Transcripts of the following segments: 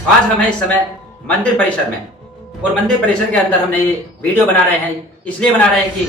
आज हम हैं इस समय मंदिर परिसर में और मंदिर परिसर के अंदर हमने ये वीडियो बना रहे हैं, इसलिए बना रहे हैं कि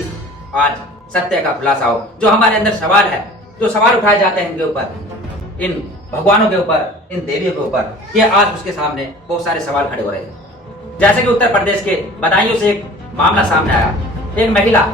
आज सत्य का खुलासा हो। जो हमारे अंदर सवाल है, जो सवाल उठाए जाते हैं इनके ऊपर, इन भगवानों के ऊपर, इन देवियों के ऊपर, ये आज उसके सामने बहुत सारे सवाल खड़े हो रहे हैं। जैसे कि उत्तर प्रदेश के बदायूं से एक मामला सामने आया। एक महिला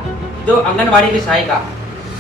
जो आंगनबाड़ी की सहायिका,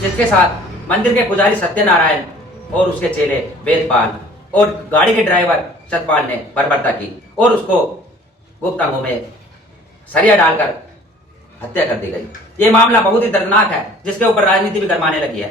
जिसके साथ मंदिर के पुजारी सत्यनारायण और उसके चेले वेदपाल और गाड़ी के ड्राइवर सतपाल ने बर्बरता की और उसको गुप्त अंगों में सरिया डालकर हत्या कर दी गई। ये मामला बहुत ही दर्दनाक है, जिसके ऊपर राजनीति भी गरमाने लगी है।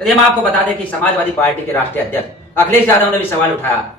चलिए हम आपको बता दें कि समाजवादी पार्टी के राष्ट्रीय अध्यक्ष अखिलेश यादव ने भी सवाल उठाया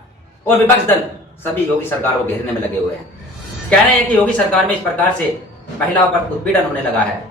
और विपक्ष दल सभी योगी सरकार को घेरने में लगे हुए हैं। कह रहे हैं कि योगी सरकार में इस प्रकार से महिलाओं पर उत्पीड़न होने लगा है।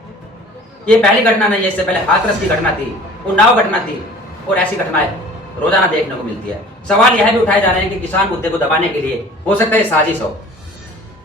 ये पहली घटना नहीं है, इससे पहले हाथरस की घटना थी, उन्नाव घटना थी और ऐसी घटनाएं रोजाना देखने को मिलती है। सवाल यह भी उठाए जा रहे हैं कि किसान मुद्दे को दबाने के लिए हो सकता है साजिश हो।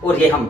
और ये हम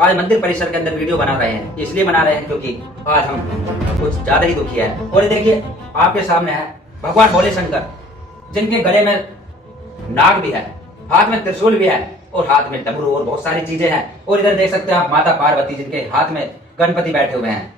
आज मंदिर परिसर के अंदर वीडियो बना रहे हैं, इसलिए बना रहे हैं क्योंकि आज हम कुछ ज्यादा ही दुखी है। और ये देखिए आपके सामने है भगवान भोले शंकर, जिनके गले में नाग भी है, हाथ में त्रिशूल भी है और हाथ में डमरू और बहुत सारी चीजें हैं। और इधर देख सकते हैं आप माता पार्वती, जिनके हाथ में गणपति बैठे हुए हैं।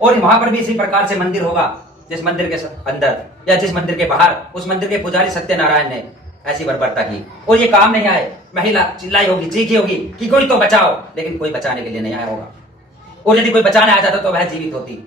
और वहां पर भी इसी प्रकार से मंदिर होगा, जिस मंदिर के अंदर या जिस मंदिर के बाहर उस मंदिर के पुजारी सत्यनारायण ने ऐसी बर्बरता की और ये काम नहीं आए। महिला चिल्लाई होगी, चीखी होगी कि कोई तो बचाओ, लेकिन कोई बचाने के लिए नहीं आया होगा। और यदि कोई बचाने आ जाता तो वह जीवित होती।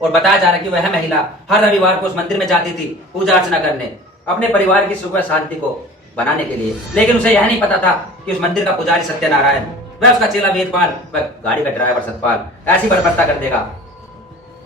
और बताया जा रहा है कि वह महिला हर रविवार को उस मंदिर में जाती थी पूजा अर्चना करने, अपने परिवार की सुख व शांति को बनाने के लिए। लेकिन उसे यह नहीं पता था कि उस मंदिर का पुजारी सत्यनारायण, वह उसका चेला वेदपाल, वह गाड़ी का ड्राइवर सतपाल ऐसी बर्बरता कर देगा,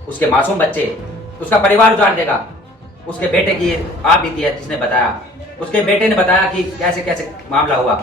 उसके मासूम बच्चे, उसका परिवार उजाड़ देगा। उसके बेटे की आप बीती है, जिसने बताया, उसके बेटे ने बताया कि कैसे कैसे मामला हुआ।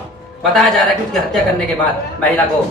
बताया जा रहा है कि उसकी हत्या करने के बाद महिला को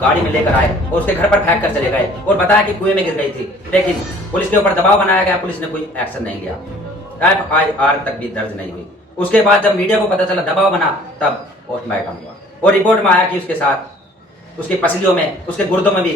गाड़ी में लेकर आए और उसके घर पर फेंक कर चले गए और बताया कि कुएं में गिर गई थी। लेकिन पुलिस के ऊपर दबाव बनाया गया, पुलिस ने कोई एक्शन नहीं लिया, FIR तक भी दर्ज नहीं हुई। उसके बाद जब मीडिया को पता चला, दबाव बना, तब पोस्टमार्टम हुआ और रिपोर्ट में आया कि उसके साथ उसकी पसलियों में, उसके गुर्दों में भी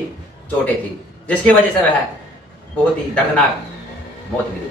चोटें थी, जिसकी वजह से वह बहुत ही दर्दनाक मौत मिली।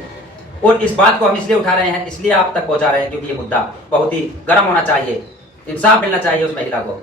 और इस बात को हम इसलिए उठा रहे हैं, इसलिए आप तक पहुंचा रहे हैं क्योंकि ये मुद्दा बहुत ही गर्म होना चाहिए। इंसाफ मिलना चाहिए उस महिला को,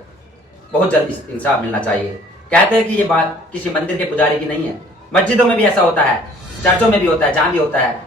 बहुत जल्द इंसाफ मिलना चाहिए। कहते हैं कि ये बात किसी मंदिर के पुजारी की नहीं है, मस्जिदों में भी ऐसा होता है, चर्चों में भी होता है, जहां भी होता है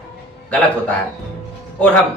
गलत होता है। और हम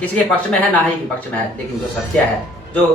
किसी के पक्ष में है ना ही विपक्ष में है, लेकिन जो सत्य है, जो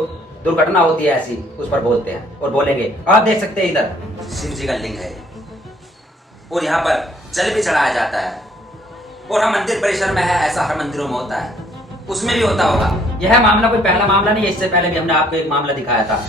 दुर्घटना होती है ऐसी, उस पर बोलते हैं और बोलेंगे। आप देख सकते हैं इधर शिव जी का लिंग है और यहाँ पर जल भी चढ़ाया जाता है। और हम मंदिर परिसर में है, ऐसा हर मंदिरों में होता है, उसमें भी होता होगा। यह मामला कोई पहला मामला नहीं है, इससे पहले भी हमने आपको एक मामला दिखाया था।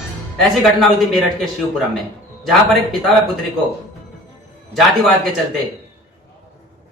ऐसी घटना हुई थी मेरठ के शिवपुरम में, जहां पर एक पिता व पुत्री को जातिवाद के चलते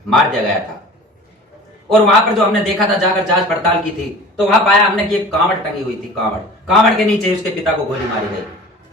मार दिया गया था। और वहां पर जो हमने देखा था, जाकर जांच पड़ताल की थी, तो वहां पाया हमने कि एक कांवड़ टंगी हुई थी। कांवड़ के नीचे उसके पिता को गोली मारी गई,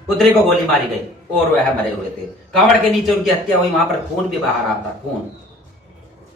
पुत्री को गोली मारी गई और वह मरे हुए थे। कांवड़ के नीचे उनकी हत्या हुई, वहां पर खून भी बहा रहा था, खून,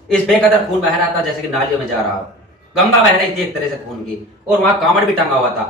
इस बेकदर खून बह रहा था जैसे कि नालियों में जा रहा हो, गंगा बह रही थी एक तरह से खून की। और वहां कांवड़ भी टंगा हुआ था।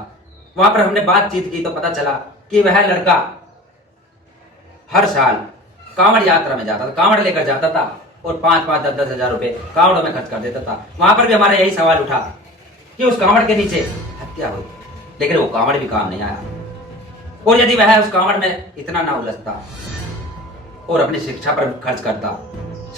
वहां पर हमने बातचीत की तो पता चला कि वह लड़का हर साल कांवड़ यात्रा में जाता था, कांवड़ लेकर जाता था और 5-5, 10-10 हजार रुपए कांवड़ों में खर्च कर देता था। वहां पर भी हमारा यही सवाल उठा कि उस कांवड़ के नीचे हत्या हुई, लेकिन वो कांवड़ भी काम नहीं आया। और यदि वह उस कांवड़ में इतना ना उलझता और अपनी शिक्षा पर खर्च करता,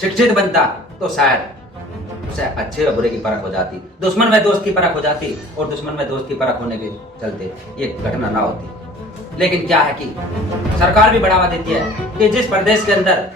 शिक्षित बनता, तो शायद उसे अच्छे व बुरे की परख हो जाती, दुश्मन व दोस्त की परख हो जाती और दुश्मन व दोस्त की परख होने के चलते ये घटना ना होती। लेकिन क्या है कि सरकार भी बढ़ावा देती है कि जिस प्रदेश के अंदर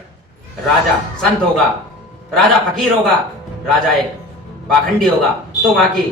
राजा संत होगा, राजा फकीर होगा, राजा एक पाखंडी होगा, तो वहां की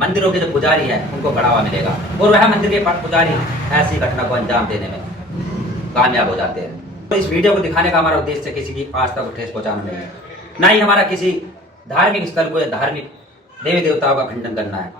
मंदिरों के जो पुजारी है उनको बढ़ावा मिलेगा और वह मंदिर के पुजारी ऐसी घटना को अंजाम देने में कामयाब हो जाते हैं। तो इस वीडियो को दिखाने का हमारा उद्देश्य किसी की आस्था को ठेस पहुंचाना नहीं है, ना ही हमारा किसी धार्मिक स्थल को या धार्मिक देवी देवताओं का खंडन करना है।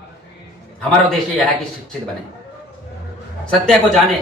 हमारा उद्देश्य यह है कि शिक्षित बने, सत्य को जाने,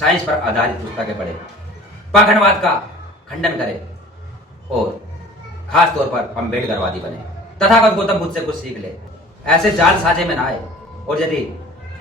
साइंस पर आधारित पुस्तकें पढ़े, पाखंडवाद का खंडन करे और खास तौर पर अम्बेडकरवादी बने, तथागत गौतम बुद्ध से कुछ सीख ले, ऐसे जाल साझे में ना आए। और यदि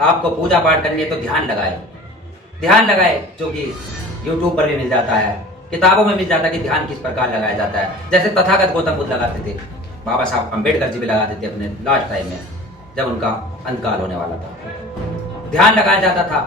आपको पूजा पाठ करनी है तो ध्यान लगाए, जो कि YouTube पर भी मिल जाता है, किताबों में मिल जाता है कि ध्यान किस प्रकार लगाया जाता है। जैसे तथागत गौतम बुद्ध लगाते थे, बाबा साहब अम्बेडकर जी भी लगाते थे अपने लास्ट टाइम में, जब उनका अंतकाल होने वाला था। ध्यान लगाया जाता था,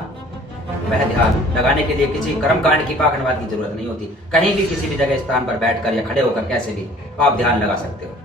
वह ध्यान लगाने के लिए किसी कर्मकांड की पाखंडवाद की जरूरत नहीं होती। कहीं भी किसी भी जगह स्थान पर बैठकर या खड़े होकर कैसे भी आप ध्यान लगा सकते हो।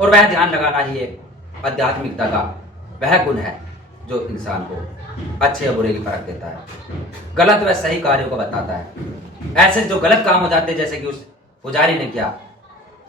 और वह ध्यान लगाना ही एक आध्यात्मिकता का वह गुण है जो इंसान को अच्छे और बुरे की फर्क देता है, गलत व सही कार्यों को बताता है। ऐसे जो गलत काम हो जाते हैं, जैसे कि उस पुजारी ने किया,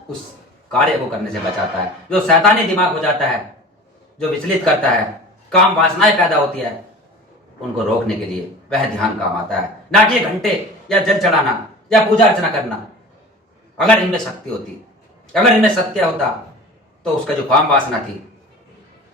उस कार्य को करने से बचाता है। जो शैतानी दिमाग हो जाता है, जो विचलित करता है, काम वासनाएं पैदा होती है, उनको रोकने के लिए वह ध्यान काम आता है। ना कि घंटे या जल चढ़ाना या पूजा अर्चना करना। अगर इनमें शक्ति होती, अगर इनमें सत्य होता, तो उसका जो काम वासना थी,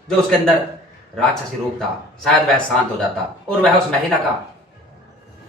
जो उसके अंदर राक्षसी रूप था, शायद वह शांत हो जाता और वह उस महिला का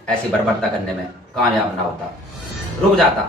ऐसी बर्बरता करने में कामयाब ना होता, रुक जाता।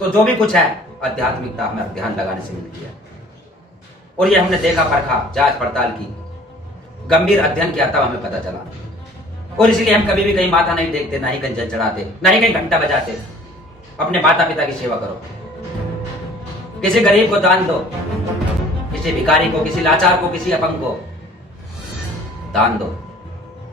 तो जो भी कुछ है, आध्यात्मिकता हमें ध्यान लगाने से मिलती है। और ये हमने देखा, परखा, जांच पड़ताल की, गंभीर अध्ययन किया, तब हमें पता चला। और इसलिए हम कभी भी कहीं माथा नहीं टेकते, ना ही कहीं जल चढ़ाते, ना ही कहीं घंटा बजाते। अपने माता पिता की सेवा करो, किसी गरीब को दान दो, किसी भिखारी को, किसी लाचार को, किसी अपंग को दान दो,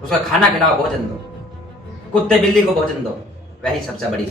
उसका खाना खिलाओ, भोजन दो, कुत्ते बिल्ली को भोजन दो। वही सबसे बड़ी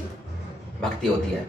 भक्ति होती है,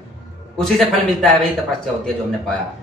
उसी से फल मिलता है। वही तपस्या होती है जो हमने पाया।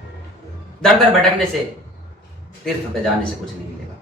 दर दर भटकने से, तीर्थ पे जाने से कुछ नहीं मिलेगा।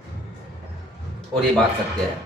और ये बात सत्य है,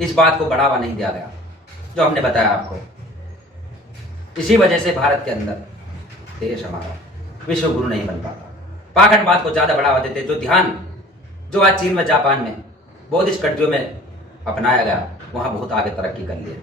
इस बात को बढ़ावा नहीं दिया गया जो हमने बताया आपको। इसी वजह से भारत के अंदर देश हमारा विश्व गुरु नहीं बन पाता। पाखंडवाद को ज्यादा बढ़ावा देते। जो ध्यान, जो आज चीन व जापान में बौद्धिस्ट कंट्रियों में अपनाया गया, वहां बहुत आगे तरक्की कर लिया।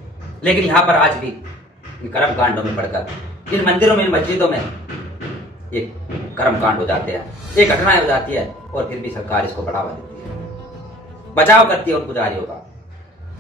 लेकिन यहाँ पर आज भी इन कर्म कांडों में पढ़कर, इन मंदिरों में, इन मस्जिदों में एक कर्म कांड हो जाते हैं, एक घटनाएं हो जाती है, और फिर भी सरकार इसको बढ़ावा देती है, बचाव करती है उन पुजारियों का,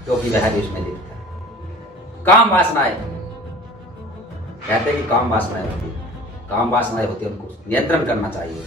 क्योंकि वह भी उसमें लिप्त है। काम वासनाएं, कहते हैं कि काम वासनाएं होती है, काम वासनाएं होती है, उनको नियंत्रण करना चाहिए।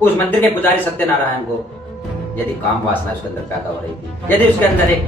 उस मंदिर के पुजारी सत्यनारायण को यदि काम वासना उसके अंदर पैदा हो रही थी, यदि उसके अंदर एक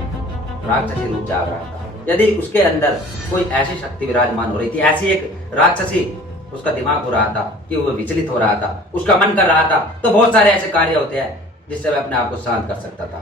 राक्षसी रूप जाग रहा था, यदि उसके अंदर कोई ऐसी शक्ति विराजमान हो रही थी, ऐसी एक राक्षसी उसका दिमाग हो रहा था कि वो विचलित हो रहा था, उसका मन कर रहा था, तो बहुत सारे ऐसे कार्य होते हैं जिससे वह अपने आप को शांत कर सकता था।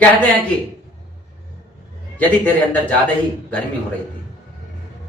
कहते हैं कि यदि तेरे अंदर ज्यादा ही गर्मी हो रही थी,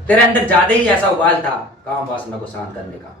तेरे अंदर ज्यादा ही ऐसा उबाल था काम वासना को शांत करने का,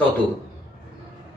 तो तू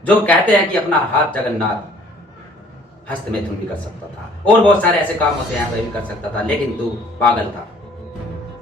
जो कहते हैं कि अपना हाथ जगन्नाथ हस्त मैथुन भी कर सकता था, और बहुत सारे ऐसे काम होते हैं वह भी कर सकता था, लेकिन तू पागल था।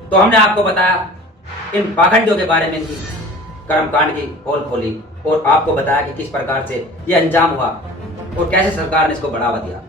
तो हमने आपको बताया इन पाखंडियों के बारे में, इनकी कर्मकांड की पोल खोली, और आपको बताया कि किस प्रकार से ये अंजाम हुआ और कैसे सरकार ने इसको बढ़ावा दिया।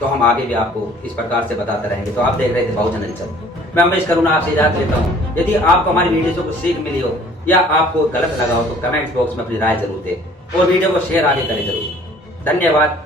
तो हम आगे भी आपको इस प्रकार से बताते रहेंगे। तो आप देख रहे थे बहुजन हलचल। मैं उम्मीद करूँगा आपसे इजाजत लेता हूँ। यदि आपको हमारी वीडियो से कुछ सीख मिली हो या आपको गलत लगा हो तो कमेंट बॉक्स में अपनी राय जरूर दें, और वीडियो को शेयर आगे करें जरूर। धन्यवाद।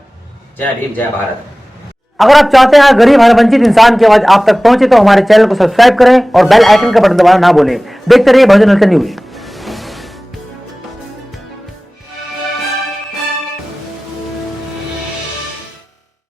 जय भीम, जय भारत। अगर आप चाहते हैं गरीब हर वंचित इंसान की आवाज आप तक पहुंचे तो हमारे चैनल को सब्सक्राइब करें और बेल आइकन का बटन दबाना ना भूलें। देखते रहिए बहुजन हलचल न्यूज।